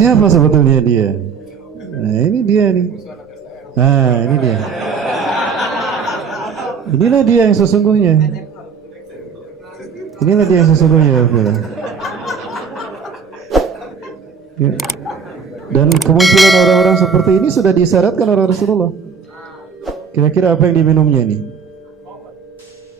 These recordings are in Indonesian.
Siapa sebetulnya dia? Nah, ini dia nih. Nah, ini dia. Inilah dia yang sesungguhnya. Inilah dia yang sesungguhnya, Bapak. Ya. Dan kemunculan orang-orang seperti ini sudah disyaratkan oleh Rasulullah. Kira-kira apa yang diminumnya ini?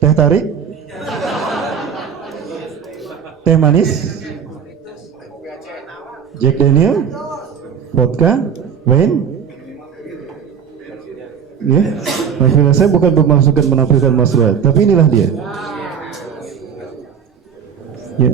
Teh tarik? Teh manis? Jack Daniel? Vodka? Wine? Ya, maksudnya saya bukan bermaksudkan menampilkan maslahat, tapi inilah dia. Ya.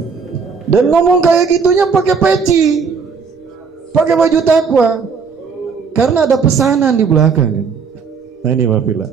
Dan ngomong kayak gitunya pakai peci, pakai baju takwa, karena ada pesanan di belakang. Kan? Nah ini Wafila,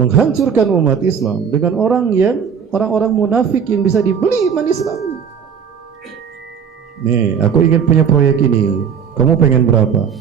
menghancurkan umat Islam dengan orang-orang munafik yang bisa dibeli iman Islam. Nih, aku ingin punya proyek ini. Kamu pengen berapa?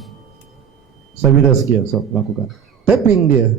Saya minta sekian, sok lakukan. Tapping dia,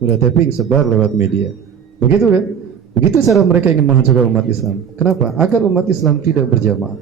udah tapping sebar lewat media. Begitu kan? Begitu cara mereka ingin menghancurkan umat Islam. Kenapa? Agar umat Islam tidak berjamaah.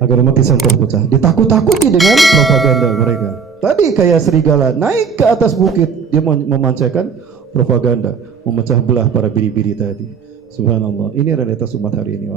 Agar umat Islam terpecah. Ditakut-takuti dengan propaganda mereka. Tadi kayak serigala naik ke atas bukit, dia memancarkan propaganda, memecah belah para biri-biri tadi. Subhanallah. Ini realitas umat hari ini.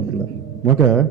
Maka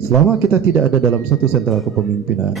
selama kita tidak ada dalam satu sentral kepemimpinan,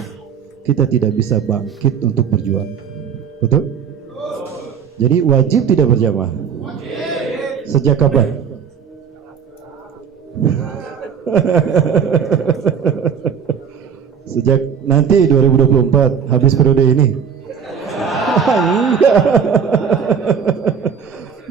kita tidak bisa bangkit untuk berjuang. Betul? Jadi wajib tidak berjamaah. Sejak kapan? Sejak nanti 2024 habis periode ini. Enggak.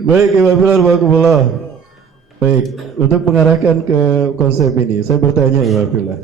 Baik, Iwabillah. Baik, untuk mengarahkan ke konsep ini, saya bertanya Iwabillah.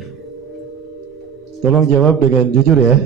Tolong jawab dengan jujur ya,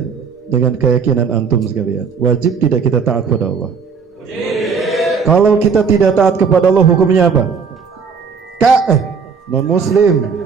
dengan keyakinan antum sekalian. Wajib tidak kita taat kepada Allah? Kalau kita tidak taat kepada Allah, hukumnya apa? Non-muslim,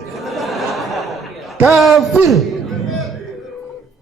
kafir.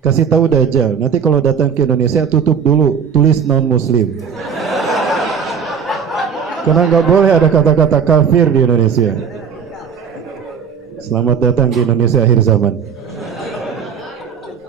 Kasih tahu Dajjal, nanti kalau datang ke Indonesia tutup dulu, tulis non-muslim. Karena nggak boleh ada kata-kata kafir di Indonesia. Selamat datang di Indonesia akhir zaman.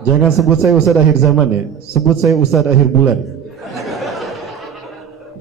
Jangan sebut saya Ustadz akhir zaman ya, sebut saya Ustadz akhir bulan.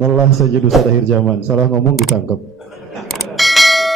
Lelah saja Ustadz akhir zaman, salah ngomong ditangkap.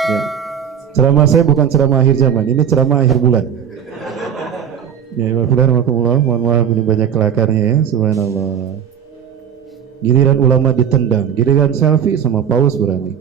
Ya. Ceramah saya bukan ceramah akhir zaman, ini ceramah akhir bulan. Ya, Waalaikumsalam, mohon maaf ini banyak kelakarnya ya, subhanallah. Giliran ulama ditendang, giliran selfie sama paus berani.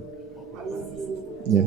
Ya.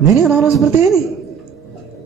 Nah ini orang-orang seperti ini.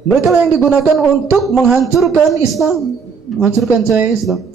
Mereka yang digunakan untuk menghancurkan Islam, menghancurkan cahaya Islam.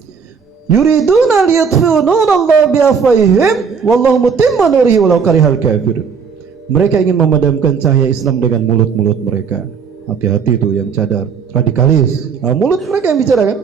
Yuriduna liyutfi'u nurallahi biafwahihim wallahu mutimmu nurihi walau karihal kafirun. Mereka ingin memadamkan cahaya Islam dengan mulut-mulut mereka. Hati-hati itu yang cadar, radikalis. Nah, mulut mereka yang bicara kan?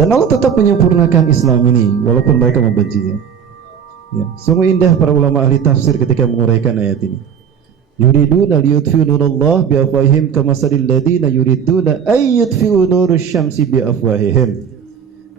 Dan Allah tetap menyempurnakan Islam ini walaupun mereka membencinya. Ya, sungguh indah para ulama ahli tafsir ketika menguraikan ayat ini. Yuriduna liyutfi'u nurallahi biafwahihim kamasalil ladzina yuriduna ay yutfi'u nurasy syamsi biafwahihim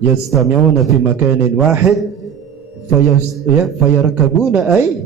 yastami'una fi makanin wahid fayarkabuna ay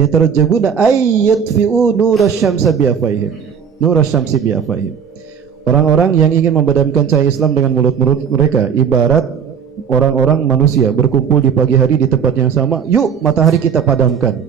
yatarajjabuna ay yutfi'u nurasy syamsi biafwahihim. Orang-orang yang ingin memadamkan cahaya Islam dengan mulut-mulut mereka ibarat orang-orang manusia berkumpul di pagi hari di tempat yang sama, yuk matahari kita padamkan.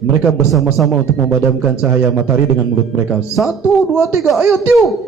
Mereka bersama-sama untuk memadamkan cahaya matahari dengan mulut mereka. 1, 2, 3, ayo tiup.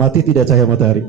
Mati tidak cahaya matahari.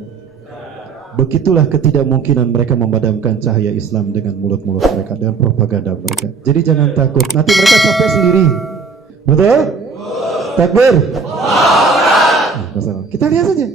Begitulah ketidakmungkinan mereka memadamkan cahaya Islam dengan mulut-mulut mereka dan propaganda mereka. Jadi jangan takut, nanti mereka capek sendiri. Betul? Takbir. Nah, kita lihat saja.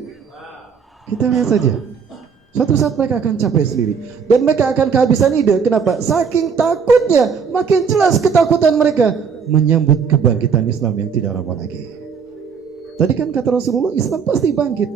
Kita lihat saja. Suatu saat mereka akan capek sendiri dan mereka akan kehabisan ide. Kenapa? Saking takutnya, makin jelas ketakutan mereka menyambut kebangkitan Islam yang tidak lama lagi. Tadi kan kata Rasulullah, Islam pasti bangkit.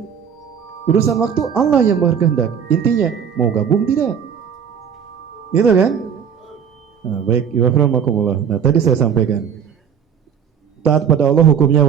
Urusan waktu Allah yang berkehendak. Intinya mau gabung tidak? Gitu kan? Nah, baik, Iwafirullahakumullah. Nah, tadi saya sampaikan taat pada Allah hukumnya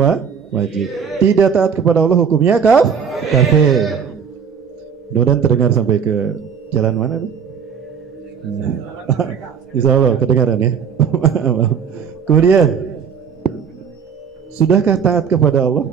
wajib. Tidak taat kepada Allah hukumnya kafir. Mudah-mudahan terdengar sampai ke jalan mana tuh? Insya Allah kedengaran ya. Kemudian Sudahkah taat kepada Allah?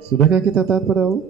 Sudahkah kita taat pada Allah?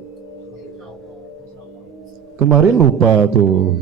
Kemarin lupa tuh,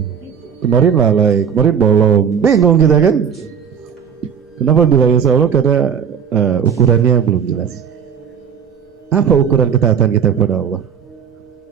kemarin lalai, kemarin bolong, bingung kita kan? Kenapa bilang insya Allah? Karena ukurannya belum jelas. Apa ukuran ketaatan kita kepada Allah?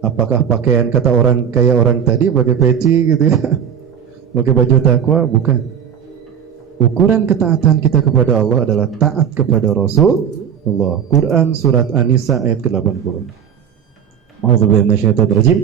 Apakah pakaian kata orang kayak orang tadi pakai peci gitu ya? Pakai baju takwa? Bukan. Ukuran ketaatan kita kepada Allah adalah taat kepada Rasulullah. Quran surat An-Nisa ayat ke-80. A'udzubillahi minasyaitonir rajim.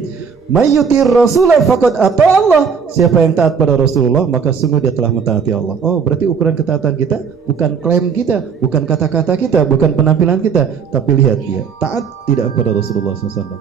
May yutir rasulah faqad ata Allah. Siapa yang taat pada Rasulullah maka sungguh dia telah mentaati Allah. Oh, berarti ukuran ketaatan kita bukan klaim kita, bukan kata-kata kita, bukan penampilan kita, tapi lihat dia taat tidak pada Rasulullah SAW.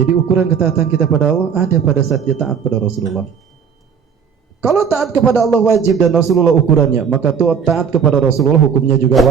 Jadi ukuran ketaatan kita pada Allah ada pada saat dia taat pada Rasulullah. Kalau taat kepada Allah wajib dan Rasulullah ukurannya, maka taat kepada Rasulullah hukumnya juga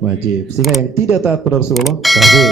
wajib. Sehingga yang tidak taat pada Rasulullah kafir.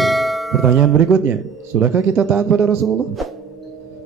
Pertanyaan berikutnya, sudahkah kita taat pada Rasulullah?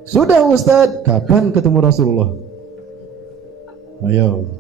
Sudah Ustaz, kapan ketemu Rasulullah? Ayo.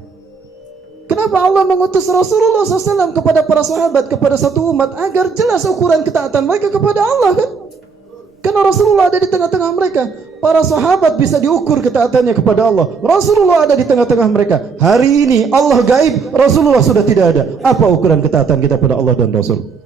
Kenapa Allah mengutus Rasulullah SAW kepada para sahabat, kepada satu umat agar jelas ukuran ketaatan mereka kepada Allah kan? Karena Rasulullah ada di tengah-tengah mereka. Para sahabat bisa diukur ketaatannya kepada Allah. Rasulullah ada di tengah-tengah mereka. Hari ini Allah gaib, Rasulullah sudah tidak ada. Apa ukuran ketaatan kita pada Allah dan Rasul?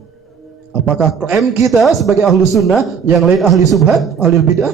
Apakah klaim kita sebagai ahlu sunnah, yang lain ahli subhat, ahli bid'ah?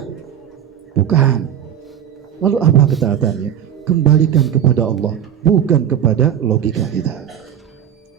Bukan. Lalu apa ketaatannya? Kembalikan kepada Allah, bukan kepada logika kita.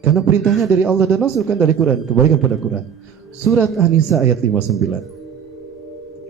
Karena perintahnya dari Allah dan Rasul kan dari Quran. Kembalikan pada Quran. Surat An-Nisa ayat 59.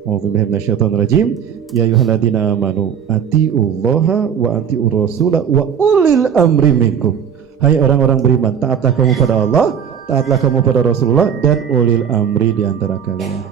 A'udzubillahi minasyaitonir rajim. Ya ayyuhalladzina amanu atiullaha wa atiur rasula wa ulil amri minkum. Hai orang-orang beriman, taatlah kamu pada Allah, taatlah kamu pada Rasulullah dan ulil amri di antara kalian.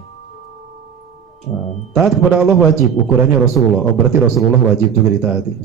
Taat kepada Allah wajib, ukurannya Rasulullah. Oh, berarti Rasulullah wajib juga ditaati.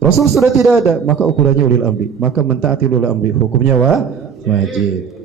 Rasul sudah tidak ada, maka ukurannya ulil amri. Maka mentaati ulil amri, hukumnya wajib.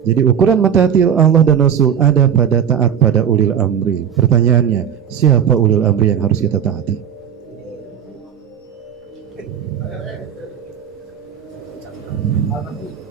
Jadi ukuran mentaati Allah dan Rasul ada pada taat pada ulil amri. Pertanyaannya, siapa ulil amri yang harus kita taati?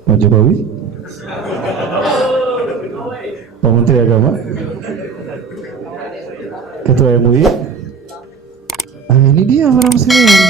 Pak Jokowi? Pak Menteri Agama? Ketua MUI? Ini dia orang sekalian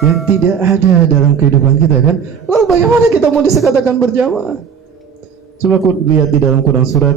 yang tidak ada dalam kehidupan kita kan? Lalu bagaimana kita mau disekatakan berjamaah? Coba lihat di dalam Quran surat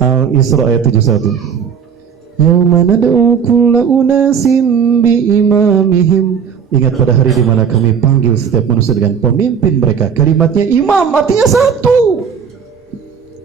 Al-Isra ayat 71. Yauma nad'u kulla unasim bi imamihim. Ingat pada hari di mana kami panggil setiap manusia dengan pemimpin mereka. Kalimatnya imam artinya satu.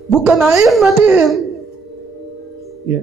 Bukan a'immatin. Ya.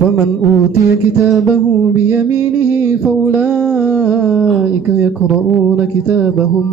Faman utiya kitabahu bi yaminihi faulaika yaqra'una kitabahum.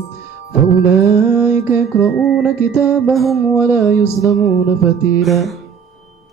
Faulaika yaqra'una kitabahum wa la yuzlamuna fatila.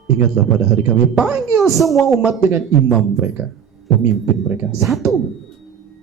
Ingatlah pada hari kami panggil semua umat dengan imam mereka, pemimpin mereka. Satu,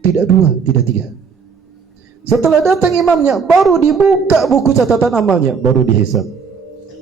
tidak dua, tidak tiga. Setelah datang imamnya, baru dibuka buku catatan amalnya, baru dihisab.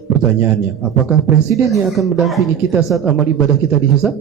Pertanyaannya, apakah presiden yang akan mendampingi kita saat amal ibadah kita dihisab?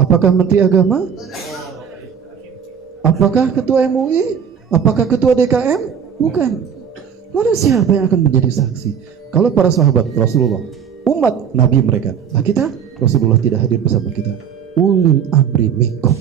Apakah menteri agama? Apakah ketua MUI? Apakah ketua DKM? Bukan. Lalu siapa yang akan menjadi saksi? Kalau para sahabat Rasulullah, umat Nabi mereka, nah kita Rasulullah tidak hadir bersama kita. Ulil amri minkum,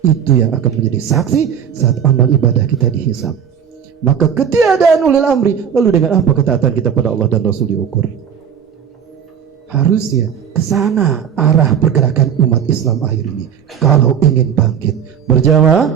itu yang akan menjadi saksi saat amal ibadah kita dihisab. Maka ketiadaan ulil amri, lalu dengan apa ketaatan kita pada Allah dan Rasul diukur? Harusnya ke sana arah pergerakan umat Islam akhir ini. Kalau ingin bangkit, berjamaah.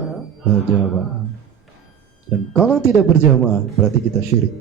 Dan kalau tidak berjamaah berarti kita syirik.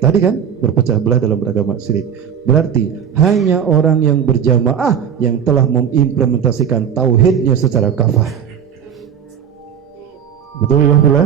Tadi kan berpecah belah dalam beragama syirik. Berarti hanya orang yang berjamaah yang telah mengimplementasikan tauhidnya secara kafah. Betul ya Bila?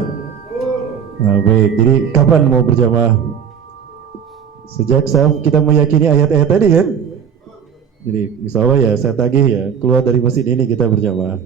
Nah, baik. Jadi kapan mau berjamaah? Sejak kita meyakini ayat-ayat tadi kan. Jadi insya Allah ya saya tagih ya, keluar dari masjid ini kita berjamaah.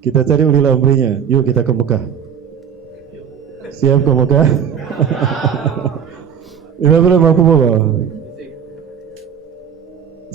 Kita cari ulil amrinya. Yuk kita ke Mekah. Siap ke Mekah?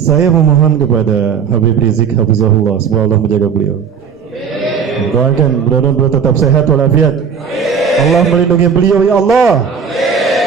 Saya memohon kepada Habib Rizik Hafizahullah, semoga Allah menjaga beliau. Doakan mudah-mudahan beliau tetap sehat walafiat. Allah melindungi beliau ya Allah.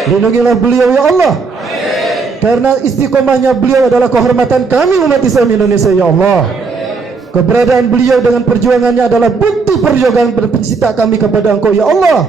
Lindungilah beliau ya Allah. Karena istiqomahnya beliau adalah kehormatan kami umat Islam Indonesia ya Allah. Keberadaan beliau dengan perjuangannya adalah bukti perjuangan pencipta kami kepada Engkau ya Allah.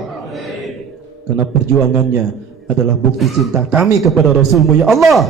Karena perjuangannya adalah bukti cinta kami kepada Rasulmu ya Allah.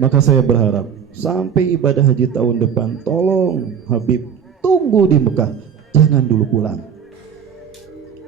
Maka saya berharap sampai ibadah haji tahun depan, tolong Habib tunggu di Mekah, jangan dulu pulang.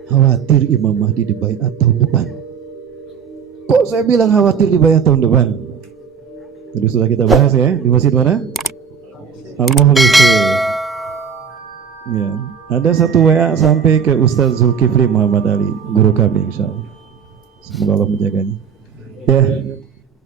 Khawatir Imam Mahdi dibaiat tahun depan. Kok saya bilang khawatir dibaiat tahun depan? Jadi sudah kita bahas ya, di masjid mana? Al-Mukhlisin. Ya, ada satu WA sampai ke Ustaz Zulkifli Muhammad Ali, guru kami insyaallah. Semoga Allah menjaganya. Ya.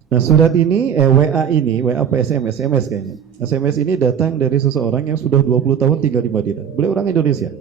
Nah, surat ini WA ini, WA apa SMS kayaknya. SMS ini datang dari seseorang yang sudah 20 tahun tinggal di Madinah. Beliau orang Indonesia.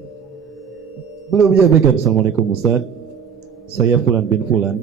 Beliau menyampaikan, Assalamualaikum Ustaz. Saya Fulan bin Fulan.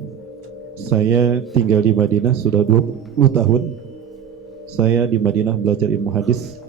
Saya tinggal di Madinah sudah 20 tahun. Saya di Madinah belajar ilmu hadis.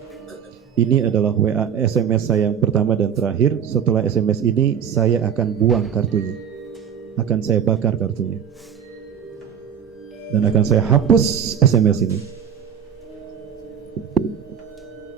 Ini adalah WA SMS saya yang pertama dan terakhir. Setelah SMS ini saya akan buang kartunya. Akan saya bakar kartunya. Dan akan saya hapus SMS ini.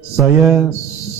Saya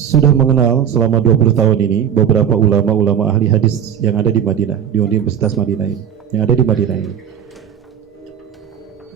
sudah mengenal selama 20 tahun ini beberapa ulama-ulama ahli hadis yang ada di Madinah, di Universitas Madinah ini, yang ada di Madinah ini.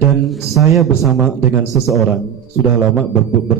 Dan saya bersama dengan seseorang sudah lama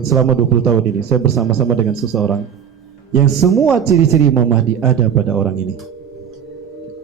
selama 20 tahun ini saya bersama-sama dengan seseorang yang semua ciri-ciri Imam Mahdi ada pada orang ini,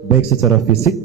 baik secara fisik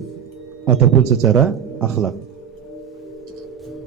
ataupun secara akhlak.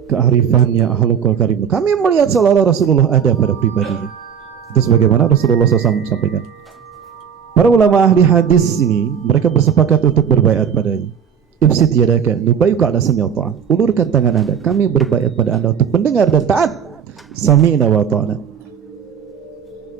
Kearifannya, akhlakul karim. Kami melihat seolah-olah Rasulullah ada pada pribadinya. Itu sebagaimana Rasulullah SAW sampaikan. Para ulama ahli hadis ini mereka bersepakat untuk berbaiat padanya. Ibsit yadaka nubayuka ala sami' wa ta'ah. Ulurkan tangan Anda, kami berbaiat pada Anda untuk mendengar dan taat. Sami'na wa ta'ana.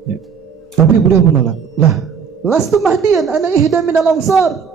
Ya. Tapi beliau menolak. Lah, lastu mahdiyan, ana ihda minal ansar.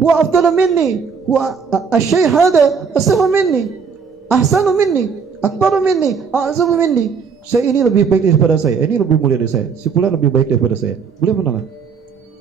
Huwa afdalu minni, huwa asy-syaikh hada asghar minni, ahsanu minni, akbaru minni, a'zamu minni. Saya ini lebih baik daripada saya, ini lebih mulia dari saya. Si fulan lebih baik daripada saya. Beliau menolak.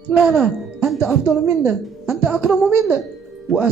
La, anta afdalu minna, anta akramu minna. Wa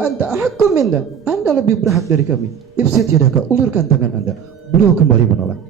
anta ahakku minna. Anda lebih berhak dari kami. Ibsit yadaka, ulurkan tangan Anda. Beliau kembali menolak.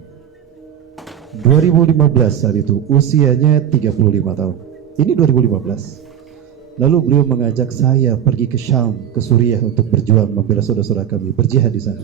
2015 saat itu usianya 35 tahun. Ini 2015. Lalu beliau mengajak saya pergi ke Syam, ke Suriah untuk berjuang membela saudara-saudara kami, berjihad di sana.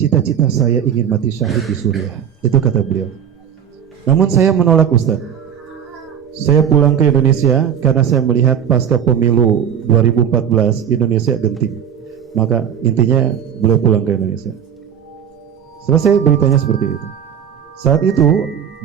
Cita-cita saya ingin mati syahid di Suriah. Itu kata beliau. Namun saya menolak Ustaz. Saya pulang ke Indonesia karena saya melihat pasca pemilu 2014 Indonesia genting. Maka intinya beliau pulang ke Indonesia. Selesai beritanya seperti itu. Saat itu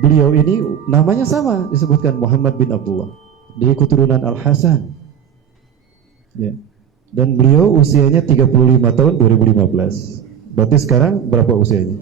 beliau ini namanya sama, disebutkan Muhammad bin Abdullah, dari keturunan Al-Hasan. Ya. Dan beliau usianya 35 tahun 2015. Berarti sekarang berapa usianya?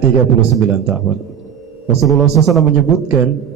39 tahun. Rasulullah SAW menyebutkan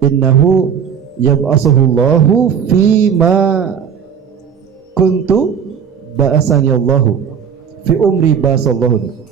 innahu yab'asuhullahu fima kuntu ba'asani Allahu fi umri ba'asallahu.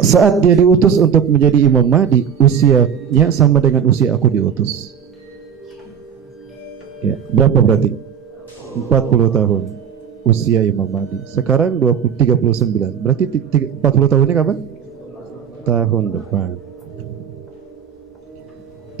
Saat dia diutus untuk menjadi Imam Mahdi, usianya sama dengan usia aku diutus. Ya, berapa berarti? 40 tahun usia Imam Mahdi. Sekarang 39. Berarti 40 tahunnya kapan? Tahun depan.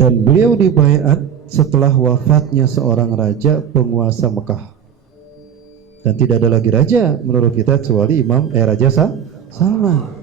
Dan beliau dibaiat setelah wafatnya seorang raja penguasa Mekah. Dan tidak ada lagi raja menurut kita kecuali Raja Salman.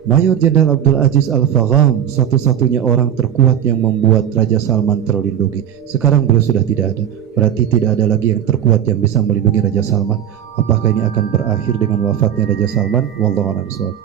Mayor Jenderal Abdul Aziz Al-Fagham, satu-satunya orang terkuat yang membuat Raja Salman terlindungi. Sekarang beliau sudah tidak ada. Berarti tidak ada lagi yang terkuat yang bisa melindungi Raja Salman. Apakah ini akan berakhir dengan wafatnya Raja Salman? Wallahu a'lam bishawab.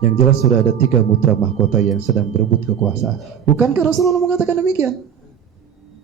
Yang jelas sudah ada 3 putra mahkota yang sedang berebut kekuasaan. Bukankah Rasulullah mengatakan demikian?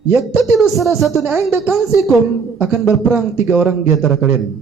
Yaktatilu salasatun 'inda kanzikum, akan berperang 3 orang di antara kalian.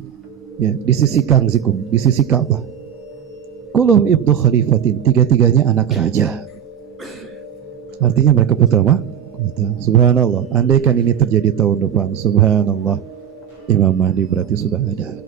Ya, di sisi kanzikum, di sisi Ka'bah. Kulum ibnu khalifatin, 3-3-nya anak raja. Artinya mereka putra mahkota. Subhanallah. Andaikan ini terjadi tahun depan, subhanallah, Imam Mahdi berarti sudah ada.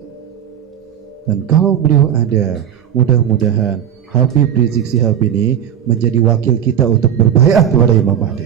Dan kalau beliau ada, mudah-mudahan Habib Rizik Syihab ini menjadi wakil kita untuk berbaiat kepada Imam Mahdi.